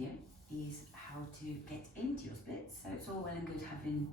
video is how to get into your splits. So it's all well and good having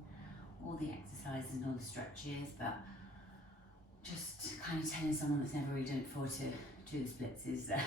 all the exercises and all the stretches, but just kind of telling someone that's never really done it before to do the splits is a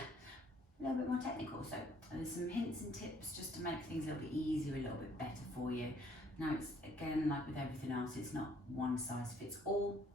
little bit more technical. So there's some hints and tips just to make things a little bit easier, a little bit better for you. Now it's, again, like with everything else, it's not one size fits all.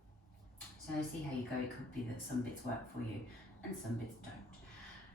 So see how you go. It could be that some bits work for you and some bits don't.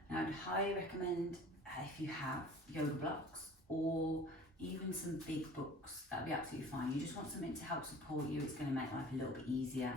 Now I'd highly recommend if you have yoga blocks or even some big books, that'd be absolutely fine. You just want something to help support you. It's going to make life a little bit easier,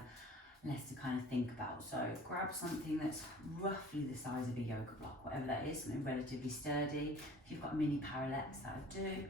less to kind of think about. So grab something that's roughly the size of a yoga block, whatever that is, something relatively sturdy. If you've got mini parallettes, that would do.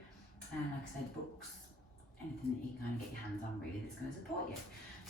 And like I said, books, anything that you can kind of get your hands on really that's going to support you.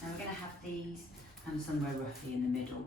Now we're going to have these kind of somewhere roughly in the middle.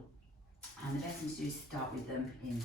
And the best thing to do is start with them in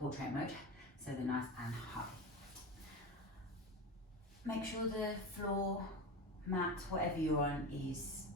portrait mode, so they're nice and high. Make sure the floor, mat, whatever you're on is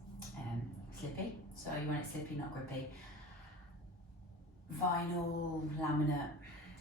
slippy. So you want it slippy, not grippy. Vinyl, laminate,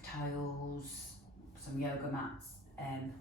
tiles, some yoga mats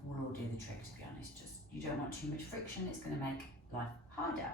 will all do the trick, to be honest. Just, you don't want too much friction, it's going to make life harder.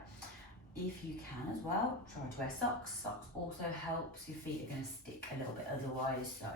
If you can as well, try to wear socks. Socks also helps. Your feet are going to stick a little bit otherwise, so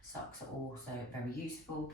socks are also very useful.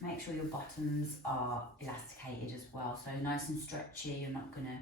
Make sure your bottoms are elasticated as well, so nice and stretchy. You're not going to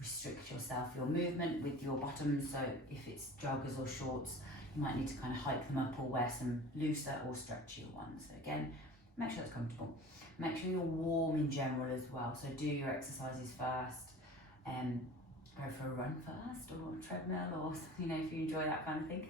restrict yourself, your movement with your bottoms, so if it's joggers or shorts, you might need to kind of hike them up or wear some looser or stretchier ones. So again, make sure it's comfortable. Make sure you're warm in general as well, so do your exercises first. Go for a run first, or a treadmill, or you know, if you enjoy that kind of thing.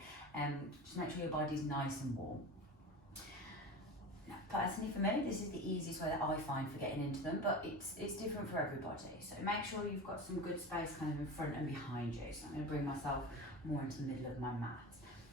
Just make sure your body's nice and warm. Now, personally for me, this is the easiest way that I find for getting into them, but it's different for everybody. So make sure you've got some good space kind of in front and behind you. So I'm going to bring myself more into the middle of my mat.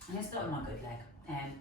I'm going to start with my good leg,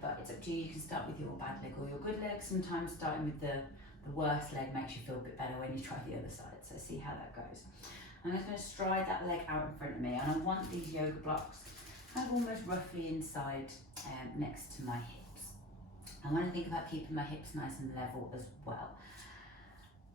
but it's up to you. You can start with your bad leg or your good leg. Sometimes starting with the worst leg makes you feel a bit better when you try the other side. So see how that goes. I'm just going to stride that leg out in front of me, and I want these yoga blocks kind of almost roughly inside next to my hips. I want to think about keeping my hips nice and level as well.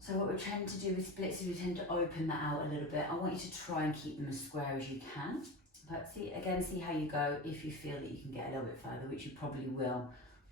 So what we tend to do with splits is we tend to open that out a little bit. I want you to try and keep them as square as you can. But see how you go. If you feel that you can get a little bit further, which you probably will,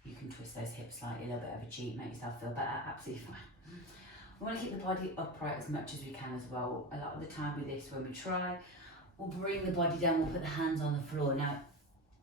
you can twist those hips slightly, a little bit of a cheat, make yourself feel better, absolutely fine. We want to keep the body upright as much as we can as well. A lot of the time with this, when we try, we'll bring the body down, we'll put the hands on the floor. Now,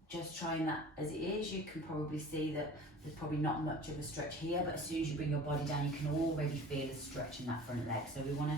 just trying that as it is, you can probably see that there's probably not much of a stretch here, but as soon as you bring your body down, you can already feel a stretch in that front leg. So we want to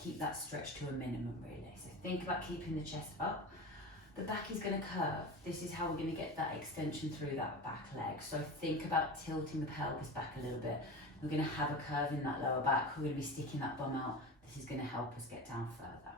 keep that stretch to a minimum, really. So think about keeping the chest up. The back is going to curve. This is how we're going to get that extension through that back leg. So think about tilting the pelvis back a little bit. We're going to have a curve in that lower back. We're going to be sticking that bum out. This is going to help us get down further.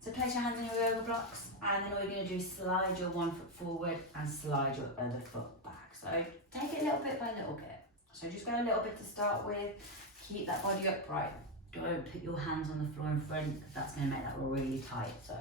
So place your hands on your yoga blocks, and then all you're going to do is slide your one foot forward and slide your other foot back. So take it little bit by little bit. So just go a little bit to start with. Keep that body upright. Don't put your hands on the floor in front, because that's going to make that really tight. So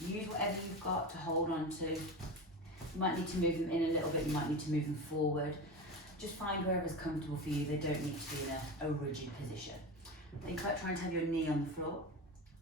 use whatever you've got to hold on to. You might need to move them in a little bit. You might need to move them forward. Just find wherever's comfortable for you. They don't need to be in a rigid position. Think about trying to have your knee on the floor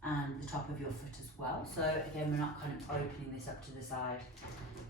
and the top of your foot as well. So again, we're not kind of opening this up to the side.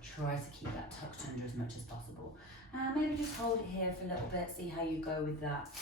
Try to keep that tucked under as much as possible. Maybe just hold it here for a little bit, see how you go with that.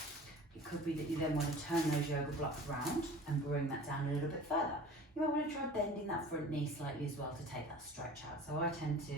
It could be that you then want to turn those yoga blocks round and bring that down a little bit further. You might want to try bending that front knee slightly as well to take that stretch out. So I tend to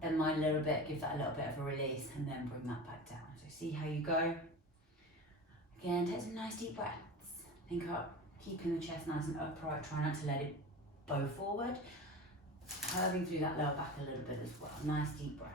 bend mine a little bit, give that a little bit of a release, and then bring that back down. So see how you go. Again, take some nice deep breaths. Think about keeping the chest nice and upright. Try not to let it bow forward. Curving through that lower back a little bit as well. Nice deep breaths.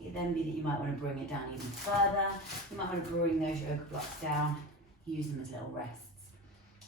It then be that you might want to bring it down even further. You might want to bring those yoga blocks down. Use them as little rests.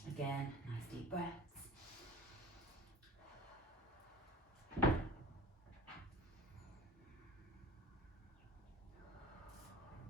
Again, nice deep breaths.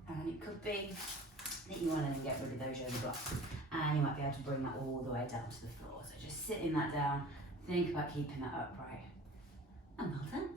And it could be that you want to then get rid of those yoga blocks, and you might be able to bring that all the way down to the floor. So just sitting that down, think about keeping that upright, and well done.